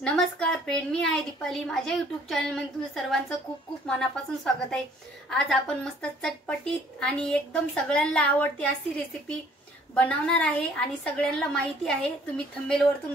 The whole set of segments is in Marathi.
नमस्कार फ्रेंड, मी आहे दीपाली। माझ्या यूट्यूब चॅनलमध्ये तुमचं सर्वांचं खूप खूप मनापासून स्वागत आहे। आज आपण मस्त चटपटीत आणि एकदम सगळ्यांना आवडते अशी रेसिपी बनवणार आहे आणि सगळ्यांना माहिती आहे। तुम्ही थंबनेलवरतून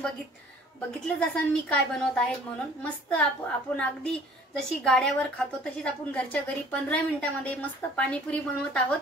बघितलंच असाल मी काय बनवत आहे म्हणून। मस्त आपण अगदी जशी गाड्यावर खातो तशीच आपण घरच्या घरी 15 मिनिटांमध्ये मस्त पाणीपुरी बनवत आहोत।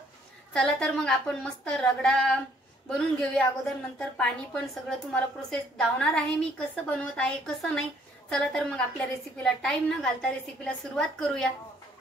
चला तर मग आपण मस्त रगडा बनवून घेऊया अगोदर, नंतर पाणी पण सगळं तुम्हाला प्रोसेस दावणार आहे मी कसं बनवत आहे कसं नाही। चला तर मग आपल्या रेसिपीला टाइम न घालता रेसिपीला सुरुवात करूया।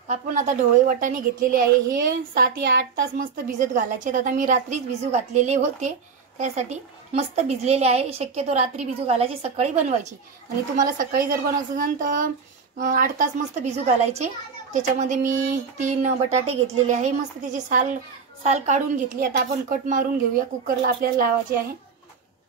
आपण आता ढोळे वाटाणे घेतलेले आहे, हे 7 या 8 तास मस्त भिजत घालायचे। आता मी रात्रीच भिजू घातलेले होते, त्यासाठी मस्त भिजलेले आहे। शक्यतो रात्री भिजू घालायची, सकाळी बनवायची। आणि तुम्हाला सकाळी जर बनवायचं असेल तर 8 तास मस्त भिजू घालायचे। त्याच्यामध्ये मी 3 बटाटे घेतलेले आहे, मस्त त्याचे साल काढून घेतली। आता आपण कट मारून घेऊया। कुकरला आपल्याला लावायचे आहे,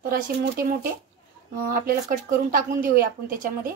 तर असे मोठे मोठे आपल्याला कट करून टाकून देऊया आपण त्याच्यामध्ये।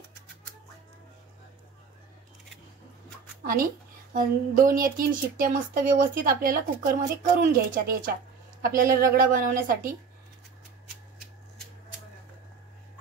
आणि 2 या 3 शिट्ट्या मस्त व्यवस्थित आपल्याला कुकरमध्ये करून घ्यायच्या याच्यात आपल्याला रगडा बनवण्यासाठी।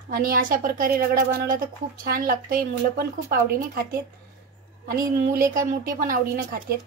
आणि अशा प्रकारे रगडा बनवला तर खूप छान लागतोय। मुलं पण खूप आवडीने खातात आणि मुले काय मोठे पण आवडीने खातात।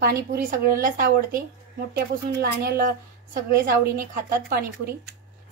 पाणीपुरी सगळ्यांनाच आवडते, मोठ्यापासून लहान्याला सगळेच आवडीने खातात पाणीपुरी।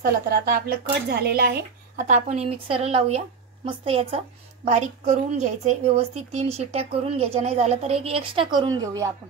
चला तर आता आपलं कट झालेलं आहे। आता आपण हे मिक्सरला लावूया, मस्त याचं बारीक करून घ्यायचंय व्यवस्थित। 3 शिट्ट्या करून घ्यायच्या, नाही झालं तर एक एक्स्ट्रा करून घेऊया आपण।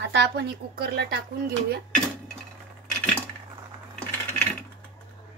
आता आपण हे कुकरला टाकून घेऊया।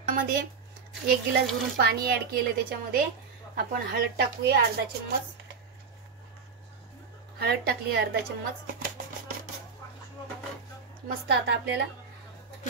त्यामध्ये 1 गिलास भरून पाणी ऍड केलं, त्याच्यामध्ये आपण हळद टाकूया अर्धा चम्मच। हळद टाकली अर्धा चम्मच। मस्त आता आपल्याला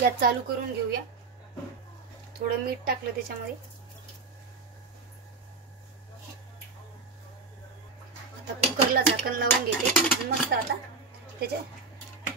गॅस चालू करून घेऊया। थोडं मीठ टाकलं त्याच्यामध्ये। आता कुकरला झाकण लावून घेते, मस्त आता त्याच्या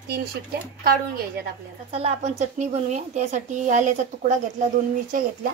3 शिट्ट्या काढून घ्यायच्यात आपल्याला। चला आपण चटणी बनवूया। त्यासाठी आल्याचा तुकडा घेतला, 2 मिरच्या घेतल्या,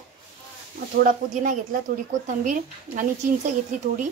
थोडा पुदिना घेतला, थोडी कोथिंबीर आणि चिंच घेतली थोडी,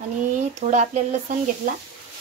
आणि थोडा आपल्याला लसूण घेतला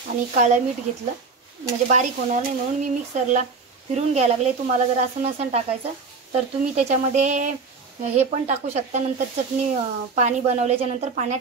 आणि काळं मीठ घेतलं, म्हणजे बारीक होणार नाही म्हणून मी मिक्सरला फिरून घ्यायला लागले। तुम्हाला जर असं नसेल टाकायचं तर तुम्ही त्याच्यामध्ये हे पण टाकू शकता, नंतर चटणी पाणी बनवल्याच्या नंतर पाण्यात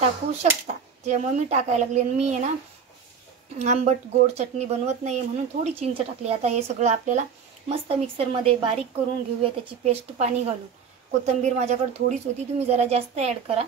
टाकू शकता। त्यामुळे मी टाकायला लागले। मी आहे ना आंबट गोड चटणी बनवत नाही म्हणून थोडी चिंच टाकली। आता हे सगळं आपल्याला मस्त मिक्सरमध्ये बारीक करून घेऊया, त्याची पेस्ट पाणी घालून। कोथिंबीर माझ्याकडे थोडीच होती, तुम्ही जरा जास्त ॲड करा।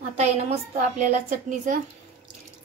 आता आहे ना मस्त आपल्याला चटणीचं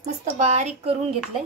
मस्त बारीक करून घेतलंय।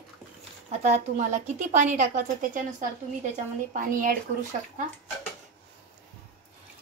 आता तुम्हाला किती पाणी टाकायचं त्याच्यानुसार तुम्ही त्याच्यामध्ये पाणी ॲड करू शकता।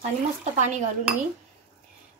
आणि मस्त पाणी घालून मी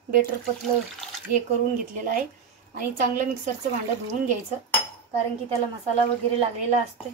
बेटर पतलं हे करून घेतलेलं आहे। आणि चांगलं मिक्सरचं भांडं धुवून घ्यायचं, कारण की त्याला मसाला वगैरे लागलेला असतो,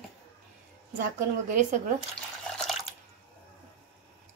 झाकण वगैरे सगळं।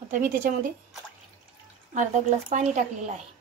आता मी त्याच्यामध्ये अर्धा ग्लास पाणी टाकलेलं आहे।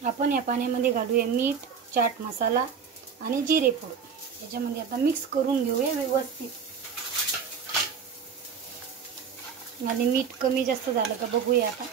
आपण या पाण्यामध्ये घालूया मीठ, चाट मसाला आणि जिरे पूड। त्याच्यामध्ये आता मिक्स करून घेऊया व्यवस्थित। आणि मीठ कमी जास्त झालं का बघूया आता।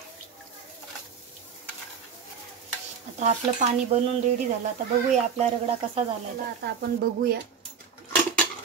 आता आपलं पाणी बनवून रेडी झालं। आता बघूया आपला रगडा कसा झालाय। आता आपण बघूया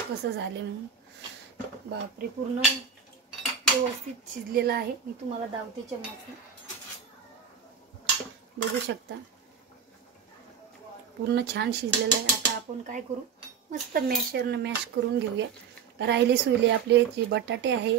कसं झाले म्हणून। बापरे, पूर्ण व्यवस्थित शिजलेला आहे। मी तुम्हाला दावते चम्मचने, बघू शकता पूर्ण छान शिजलेलं आहे। आता आपण काय करू, मस्त मॅशरनं मॅश करून घेऊया। राहिले सुले आपले जे बटाटे आहे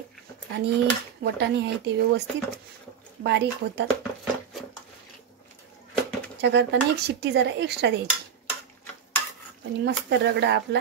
आणि वाटाणे आहे ते व्यवस्थित बारीक होतात। करताना 1 शिट्टी जरा एक्स्ट्रा द्यायची। आणि मस्त रगडा आपला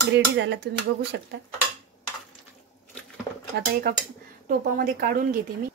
रेडी झाला, तुम्ही बघू शकता। आता एका टोपामध्ये काढून घेते मी।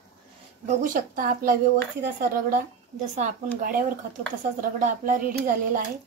बघू शकता आपला व्यवस्थित असा रगडा, जसा आपण गाड्यावर खातो तसाच रगडा आपला रेडी झालेला आहे।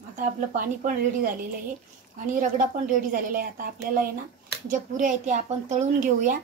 आता आपलं पाणी पण रेडी झालेलं आहे आणि रगडा पण रेडी झालेला आहे। आता आपल्याला आहे ना ज्या पुऱ्या आहेत त्या आपण तळून घेऊया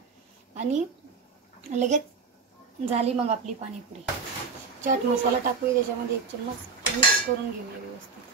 आणि लगेच झाली मग आपली पाणीपुरी। चाट मसाला टाकूया त्याच्यामध्ये 1 चम्मच, मिक्स करून घेऊया व्यवस्थित।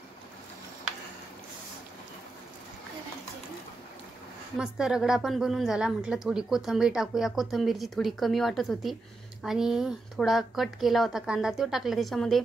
मस्त रगडा पण बनवून झाला। म्हटलं थोडी कोथिंबीर टाकूया, कोथिंबीरची थोडी कमी वाटत होती आणि थोडा कट केला होता कांदा तो टाकला त्याच्यामध्ये।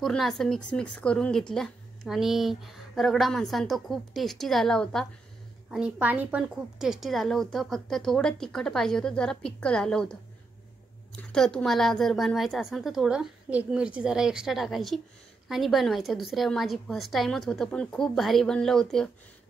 पूर्ण असं मिक्स करून घेतलं आणि रगडा म्हणसान तो खूप टेस्टी झाला होता आणि पाणी पण खूप टेस्टी झालं होतं। फक्त थोडं तिखट पाहिजे होतं, जरा फिक्कं झालं होतं। तर तुम्हाला जर बनवायचं असेल तर थोडं एक मिरची जरा एक्स्ट्रा टाकायची आणि बनवायचं. दुसऱ्या माझी फर्स्ट टाईमच होतं, पण खूप भारी बनलं होतं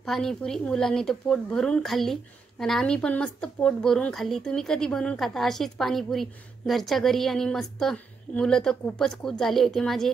पाणीपुरी. मुलांनी तर पोट भरून खाल्ली आणि आम्ही पण मस्त पोट भरून खाल्ली. तुम्ही कधी बनवून खाता अशीच पाणीपुरी घरच्या घरी? आणि मस्त मुलं तर खूपच खुश झाले होते माझे.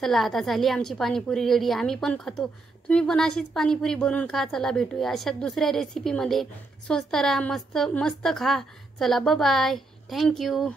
चला आता झाली आमची पाणीपुरी रेडी, आम्ही पण खातो. तुम्ही पण अशीच पाणीपुरी बनवून खा. चला भेटूया अशाच दुसऱ्या रेसिपीमध्ये. स्वस्त राहा, मस्त मस्त खा. चला बाय, थँक्यू.